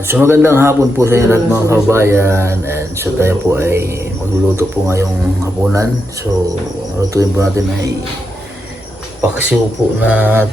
So magandang hapon po sa inyo lahat mga kabayan. And so tayo po ay magluluto po ngayong hapunan. So lutuin po natin ay paksiw po na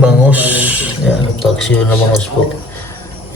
bangus. Yan, paksiw na bangus po.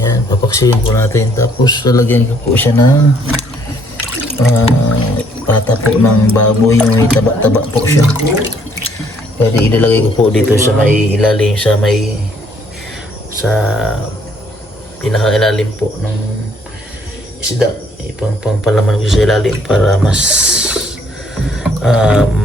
Yan, papaksiwin po natin. Tapos lalagyan ko po siya ng pata po ng baboy. Yung may taba-taba po siya. Pwede ilalagay ko po dito sa may ilalim, sa pinaka-ilalim po ng isda. Pangpalaman ko sa ilalim para mas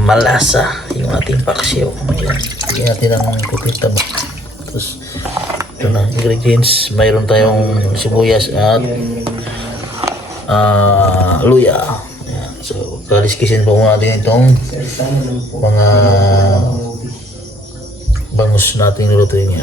malasa yung ating paksiw. Ayan. Lagyan natin ang kupita mo. Tapos ito na, ingredients. Mayroon tayong sibuyas at luya. Ayan. So, kaliskisin po natin itong mga bangus natin nilutuin niya.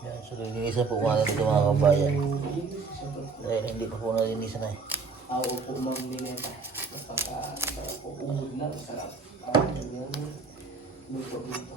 Yan, so linisan po natin ito mga kabayan. Dahil hindi pa po nalinisan na eh. Opo, ma'am, Nineta. Masarap po. Umod na, masarap.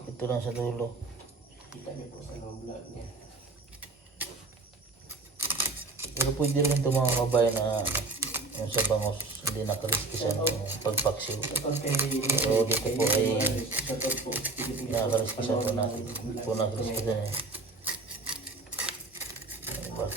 Ito lang sa dulo. Kita niyo po sa long vlog niya. Pero pwede rin ito mga kabayan na yung sa bangus, hindi nakaliskisan yung pagpaksiw. So dito po ay nakaliskisan po natin. Hindi po nakaliskisan eh. Diba?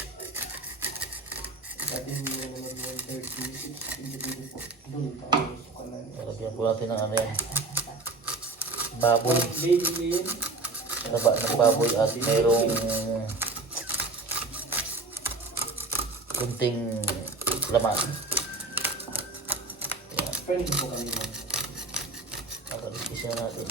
Lagyan po natin ng ano yan. Baboy. Taba ng baboy at mayroong kunting laman. Pwede po kami mo. Nakaliskisan natin.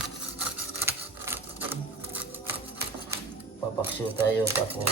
Papaksiw tayo tapos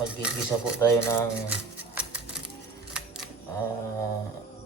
magigisa po tayo ng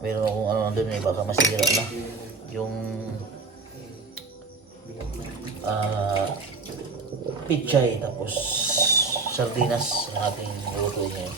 meron akong ano nandun eh, baka masira na yung pichay tapos sardinas na ating luto niya.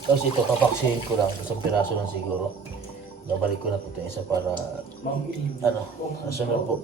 Tapos ito papaksihin ko lang, isang piraso lang siguro. Nabalik ko na po ito isa para nasunod po.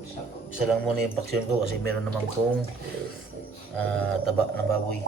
Isa lang muna yung paksihin ko kasi meron naman pong taba ng baboy.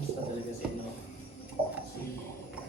Gusto talaga sa inyo.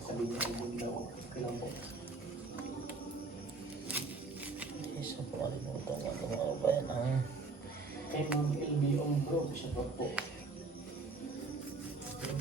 Sabi niya yung bunda ko. Kailan po. Isa po kalimutan mga kabayan ang Kay Ma'am LB Ombro, siya pa po.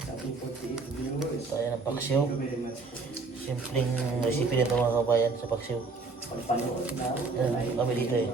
Sabi 48 viewers. tayo ng paksiw. Thank you very much po. Simpleng recipe nito mga kabayan sa paksiw. Pagpanood na. Yan, kami dito eh.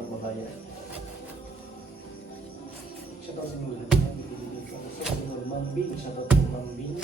Siya daw si Mula. Mambing, siya daw si Mambing.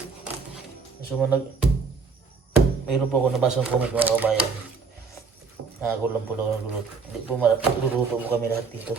So mayroon po ako nabasang comment mga kabayan. Ako lang po lang nagluluto. Hindi po magluluto po kami lahat dito.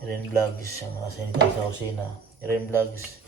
Ren Vlogs, ang nasa inyo sa kusina. Ren Vlogs,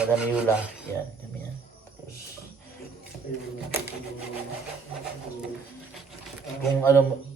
Madam Yula. Yan, kami yan. Tapos,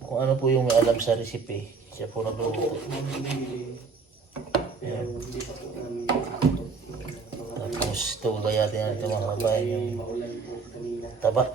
kung ano po yung may alam sa recipe, siya po nagluluto. Yan. Tapos ito, gayatin natin mga kabayan yung taba.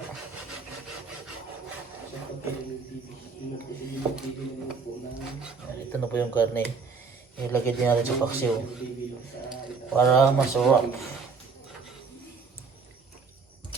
Yan, ito na po yung karne. Ilagay din natin sa paksiw para masarap.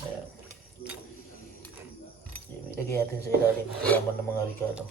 Ayan. Ilagay natin sa ilalim kasama ng mga ricado.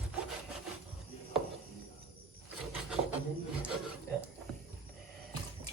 Ayan.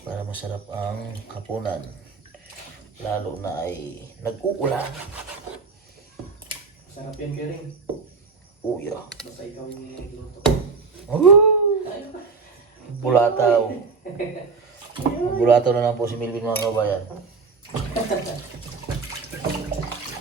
Para masarap ang hapunan, lalo na ay nag-uulan. Sarap yan, Kering. Uya. Basta ikaw yung nagluto. Bulataw. Bulataw na lang po si Milvin mga kabayan.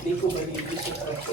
Hindi ko ba i-isip ako?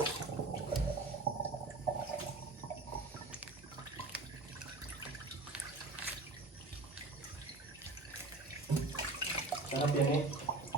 Sarap yan eh.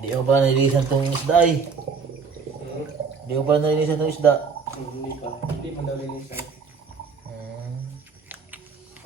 Di ko ba nililisan tong isda eh? Di ko ba nililisan tong isda? Hindi pa. Hindi pa daw linisan.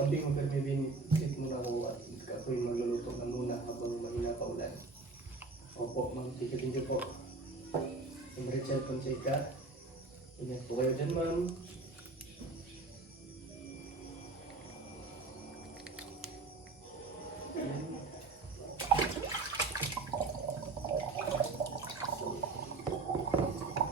Sabi mo, pero may binisit mo na ako at ako'y magluluto na muna habang mahina pa ulan. Opo, ma'am. Thank you po. Ma'am Richard Fonseca. Ingat po kayo dyan, ma'am.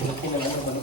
Okay naman ang ano.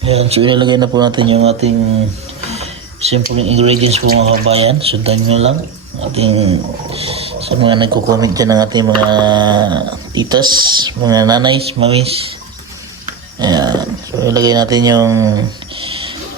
Ayan, so ilalagay na po natin yung ating simple ingredients po mga kabayan. Sundan nyo lang ating sa mga nagko-comment dyan ng ating mga titas, mga nanays, mamis. Ayan, so ilagay natin yung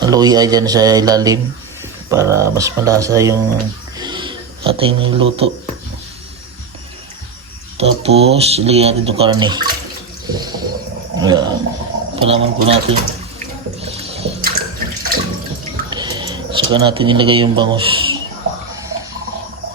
luya dyan sa ilalim para mas malasa yung ating luto. Tapos ilagay natin itong karne. Ayan, palaman po natin. Saka natin ilagay yung bangus.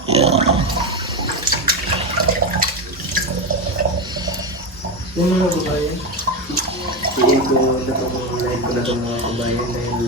Yan. Yung mga kabayan, hindi ko na itong live ko na itong mga kabayan dahil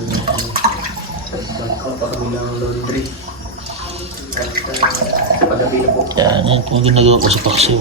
nag-out pa kami ng laundry. At pagabi na po. Yan, yan po ang ginagawa ko sa paksiw.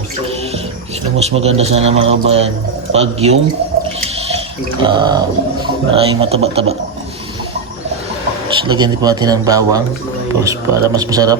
So mas maganda sana mga kabayan pag yung maraming mataba-taba. So lagyan din po natin ng bawang para mas masarap.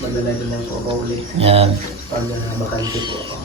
Maglalagyan lang po ako ulit Yan. pag bakante po ako.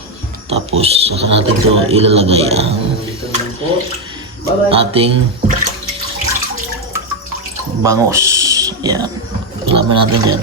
Tapos saka natin ito ilalagay ang Dito lang po. Bye-bye! ating bangus. Yan. Alamin natin dyan.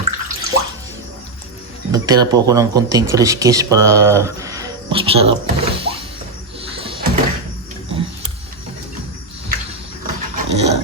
Nagtira po ako ng konting kriskis para mas masarap. Ayan.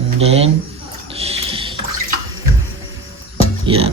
And then yan.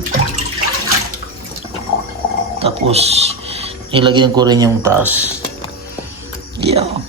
Tapos ilagyan ko rin yung taas. Yan.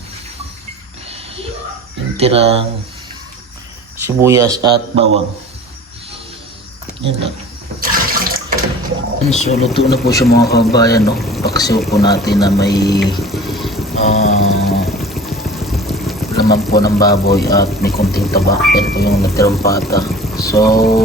Yung tirang sibuyas at bawang. Yan lang. And so luto na po siya mga kabayan, no? Paksiw po natin na may laman po ng baboy at may konting taba. Yan po yung natirang pata. So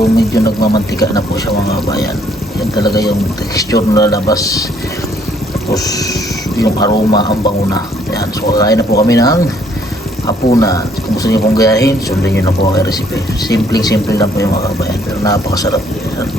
medyo nagmamantika na po siya mga kabayan. Yan talaga yung texture na lalabas. Tapos yung aroma, ang bango na. Yan. So kakain na po kami ng hapunan. Kung gusto niyo pong gayahin, sundin niyo na po ang recipe. Simple lang po yung mga kabayan. Pero napakasarap. Yan.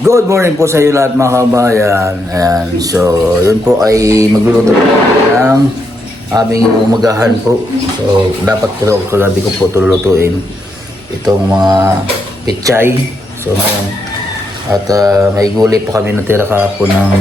Good morning po sa iyo lahat mga kabayan. Ayan. So, yun po ay magluluto po ng aming umagahan po. So, dapat po kagabi ko po tululutuin itong mga pichay. So, ngayon, at may gulay po kami natira kahapon ng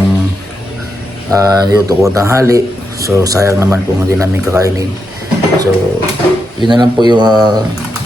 niluto ko tanghali. So, sayang naman kung hindi namin kakainin. So, yun na lang po yung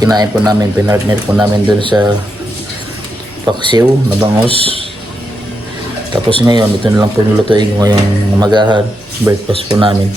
kinain po namin, pinartner po namin dun sa paksiw na bangus. Tapos ngayon, ito na lang po nilulutuin ko ngayong umagahan, breakfast po namin.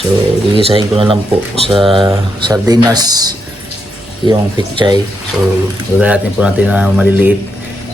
So, gigisahin ko na lang po sa sardinas yung pichay. So, gagalatin po natin na maliliit.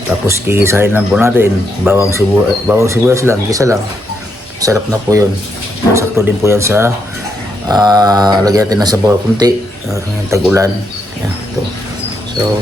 Tapos gigisahin lang po natin bawang sibuyas lang, gisa lang. Sarap na po yun. Sakto din po yan sa lagyan natin na sabaw kunti, tag-ulan. Yan, ito. So,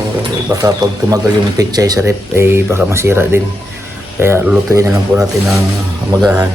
baka pag tumagal yung pichay sa rep, eh baka masira din. Kaya lulutuin na lang po natin ng umagahan.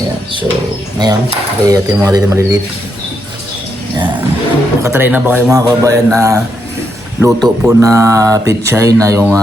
Yan. So, ngayon, kaya natin mga dito maliliit. Yan. Nakatry na ba kayo mga kabayan na luto po na pichay na yung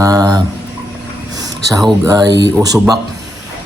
sahog ay usubak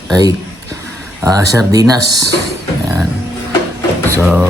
ay sardinas. Yan. So,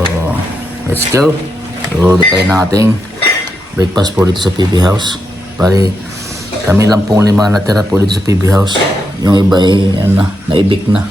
let's go. Luto tayo ng ating breakfast po dito sa PB House. Bali, kami lang pong 5 natira po dito sa PB House. Yung iba ay naibik na.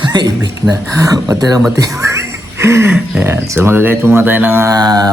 Naibik na. Matira. Ayan. So magagayat po muna tayo ng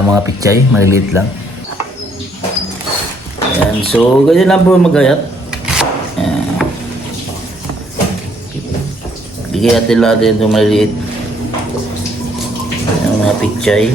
mga pichay. Maliliit lang. Ayan. So ganyan lang po magayat. Ayan. Bigayatin natin itong maliliit. Ayan, mga pichay.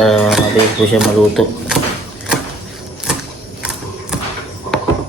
para mabilis po siya maluto.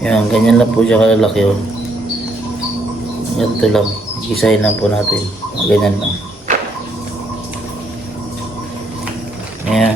Yan, ganyan lang po siya kalalaki oh. Ganito lang, gisahin lang po natin. Ganyan lang. Ayan.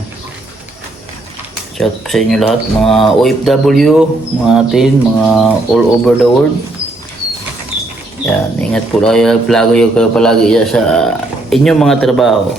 Shout po sa inyo lahat, mga OFW, mga atin, mga all over the world. Yan, ingat po kayo, palagi dyan sa inyong mga trabaho.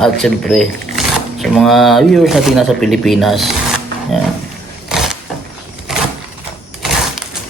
At siyempre, sa mga viewers natin nasa Pilipinas. Yan.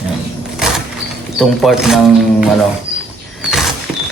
Yan. Itong part ng ano,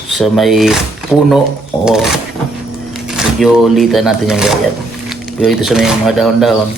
sa may puno o medyo lita natin yung gayat. Pero ito sa may mga dahon-dahon,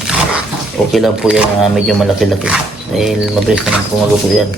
okay lang po yan, medyo malaki-laki. Dahil mabilis naman pumaluto yan.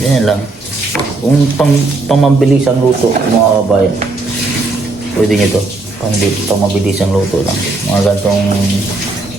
Yan lang. Kung pang mabilis ang luto, mga kabayan, pwede nyo ito. Pang mabilis ang luto lang. Mga gantong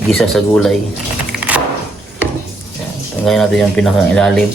gisa sa gulay. Yan. Tanggayin natin yung pinakang ilalim.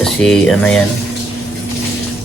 Kasi ano yan,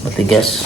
matigas.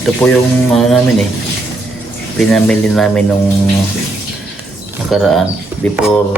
Ito po yung namin pinamili namin nung nakaraan before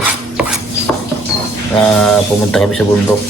pumunta kami sa bundok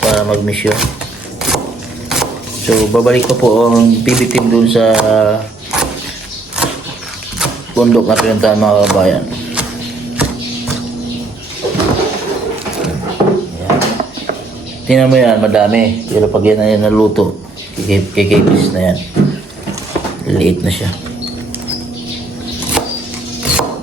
para mag-mission. So babalik pa po ang PB team dun sa bundok na pinuntahan, mga kabayan. Yan. Tingnan mo yan, madami. Pero pag yan na yan naluto, kikipis na yan. Liit na siya.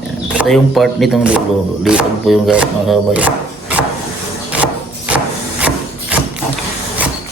Yan. Basta yung part nitong lulo, liitan po yung gayat, mga kabayan.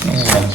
Yan.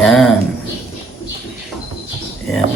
Yan. Yan.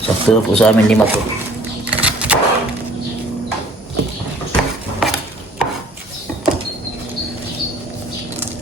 Sakto na po sa amin 5 to.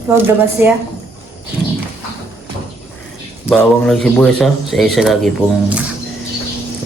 Huwag na ba siya? Bawang lang sibuyas ha. Sa isa lagi pong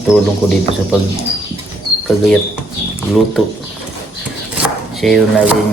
tulong ko dito sa pagkagayat luto. Siya yung laging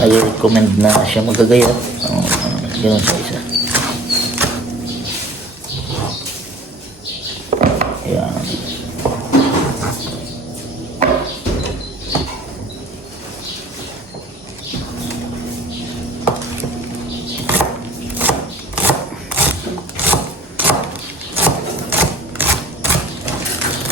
nag-recommend na siya magkagayat. Ganun sa isa. Ayan.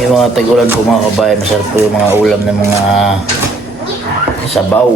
Yung mga tag-ulan po, mga kabayan, masarap po yung mga ulam ng mga sabaw.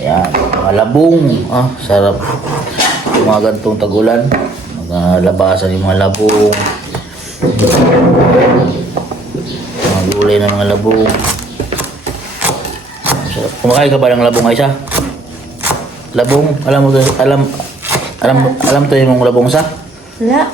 Ayan, mga labong. Sarap. Yung mga gantong tag-ulan, mga labasan yung mga labong, mga gulay ng mga labong. Masarap. Kumakain ka ba ng labong, Aisha? Labong? Alam to yung labong sa? Wala.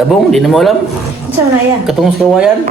Labong? Di na mo alam? Saan na yan? Katungos kawayan?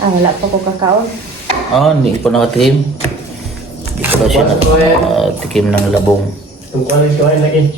Wala pa ko kakaon. Hindi pa nakatikim. Hindi pa daw siya nakatikim ng labong. Itong kuha ng kawain lagi.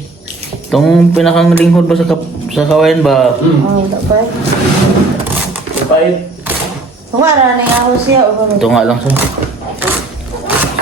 Itong pinakang linghod ba sa kawayan ba? Wala pa. Kapait. Kumara na nga ako siya. Ito nga lang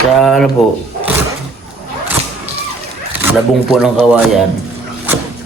sa ano po, labong po ng kawayan.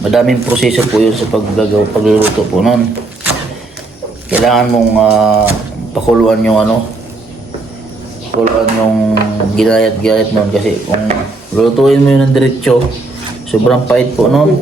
Madaming proseso po yun sa pagluluto po nun. Kailangan mong pakuluan yung pakuluan yung ginayat-gayat nun, kasi kung lulutuin mo yun ng diretso, sobrang pait po nun.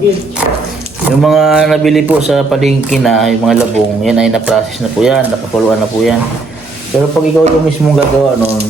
Yung mga nabili po sa palengke na, yung mga labong, yan ay na-process na po yan, napakuluan na po yan. Pero pag ikaw yung mismong gagawa nun,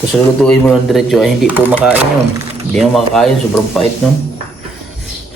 tapos lulutuin mo yung diretso, ay hindi po makain yun. Hindi mo makakain, sobrang pait nun.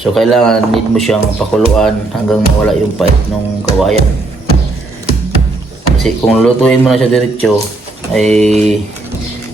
So kailangan need mo siyang pakuluan hanggang mawala yung pait ng kawayan. Kasi kung lulutuin mo na siya diretso, ay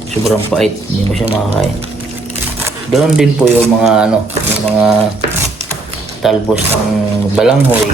sobrang pait, hindi mo siya makakain. Ganoon din po yung mga yung mga talbos ng balanghoy.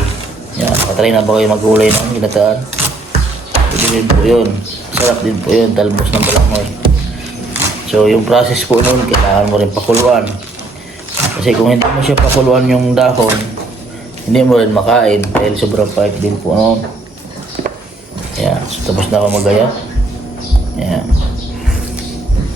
Yan, patry na ba kayo magulay ng ginataan? Pwede din po yun. Sarap din po yun, talbos ng balanghoy. So yung process po nun, kailangan mo rin pakuluan. Kasi kung hindi mo siya pakuluan yung dahon, hindi mo rin makain dahil sobrang pait din po noon. Ayan, so tapos na ako magaya. Ayan.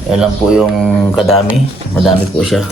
Yan lang po yung kadami. Madami po siya.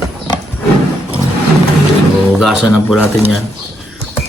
So, hugasan na po natin yan.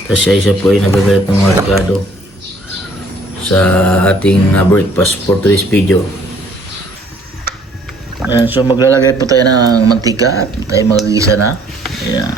Tapos siya po ay nagagalit ng mga regado sa ating breakfast for today's video. Ayan, so maglalagay po tayo ng mantika at tayo magigisa na. Ayan.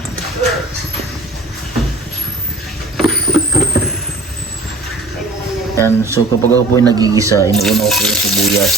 Ayan, so kapag ako po ay nagigisa, inuuna ko po yung sibuyas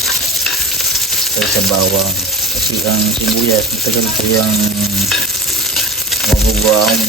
sa bawang. Kasi ang sibuyas, matagal po yung mabubuang.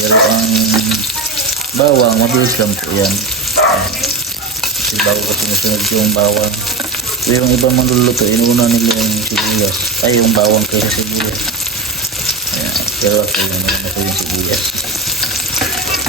Pero ang bawang, mabilis lang po yan. Kasi bago ko sinusunod yung bawang. So yung ibang manluluto, inuuna nila yung sibuyas. Ay, yung bawang kaysa sibuyas. Ayan. Pero ako yung sibuyas.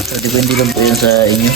So depende lang po yan sa inyo.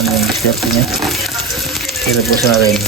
Ano yung diskarte nyo. Pero po sa akin,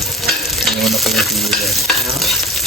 inuuna ko yung sibuyas.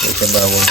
Kaysa bawang.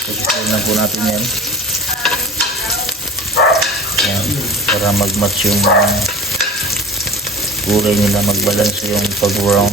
Pagkakaroon lang po natin yan. Ayan. Para mag-match yung kulay nila, mag-balance yung pag-brown.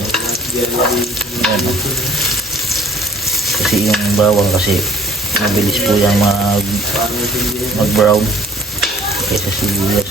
Ayan. Kasi yung bawang kasi mabilis po yung mag-brown kaysa sibuyas.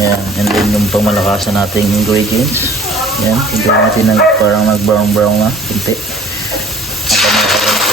Ayan. And then yung pangmalakasan nating ingredients. Ayan. Ito natin parang nag-brown na kunti. Ang pangmalakasan natin.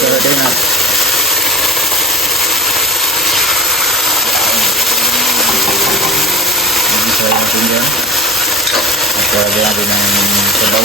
Pero din na. Try natin dyan. At talagyan natin ng sabaw.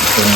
Itong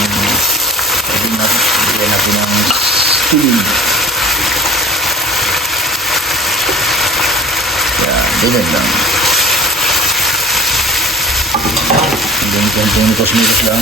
pwede natin, bigyan natin ng siling. Yan, ganyan lang. Hanggang konting kosmetos lang.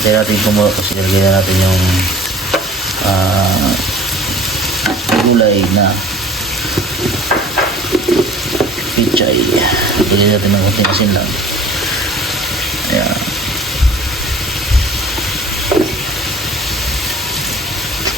Kaya natin kumuha kasi lagyan natin yung gulay na pichay. Lagyan natin ng konting asin lang. Ayan.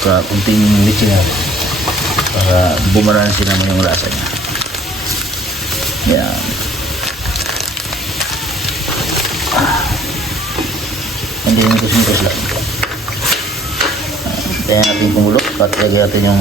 Saka konting litsi natin para bumalansin naman yung lasa niya. Ayan. Hindi nyo kusing-kus lang. Kaya natin kumulok at lagyan natin yung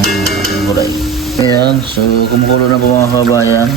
gulay. Ayan, so kumukulo na po mga kabayan.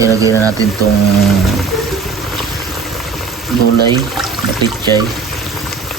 Ilagay na natin itong gulay na pichay.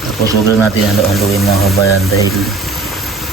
Tapos huwag lang natin halo-haloin mga kabayan dahil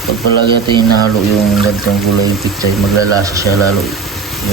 pag palagi natin nahalo yung ganitong gulay yung pichay, maglalasa siya lalo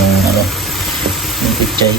yung pichay.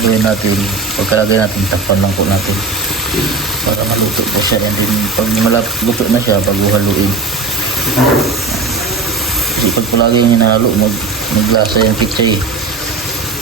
Gawin natin, pagkalagay natin, takpan lang po natin para maluto po siya. And then pag luto na siya, bago haluin, kasi pag palagi yung hinahalo, maglasa yung pichay,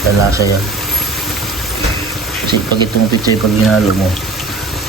lalasa yan. Kasi pag itong pichay, pag hinahalo mo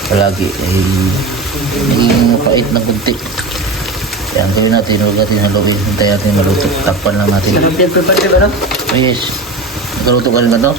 palagi, naging mapait na kunti. Kaya ang gawin natin, huwag natin haluin, hintayin natin maluto, takpan lang natin. Sarap yan, prepare ba no? Oh yes, nagaluto ka rin ba ito?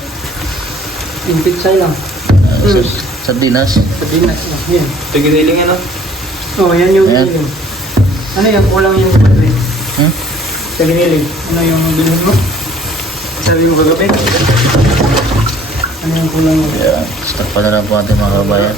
Yung pizza lang. Sardinas. Sardinas. Yan. Ito giniling ano? Oo, yan yung Ayan. giniling. Ano yung kulang yung giniling? Sa giniling. Ano yung bilhin mo? Sabi mo kagabi? Ano yung kulang mo? Ayan, start pa na lang po natin mga kabayan.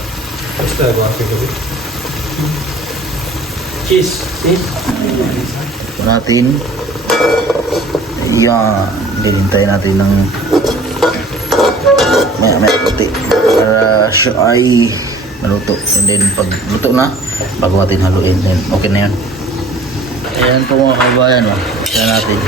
Basta, buwan kagabi. Cheese. Cheese? Ito natin. Ayan, hintayin natin ng maya puti para siya ay maluto. And then pag luto na, bago natin haluin, then okay na yun. Ayan po mga kabayan, kaya natin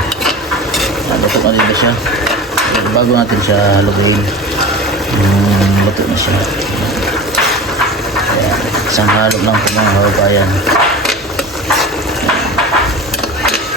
luto na din siya. Then, bago natin siya haluin, luto na siya. Ayan, isang halo lang po mga kabayan.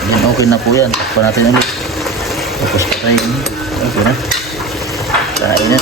Ayan, okay na po yan. Takpan natin ulit, tapos patayin. Okay na, kain na.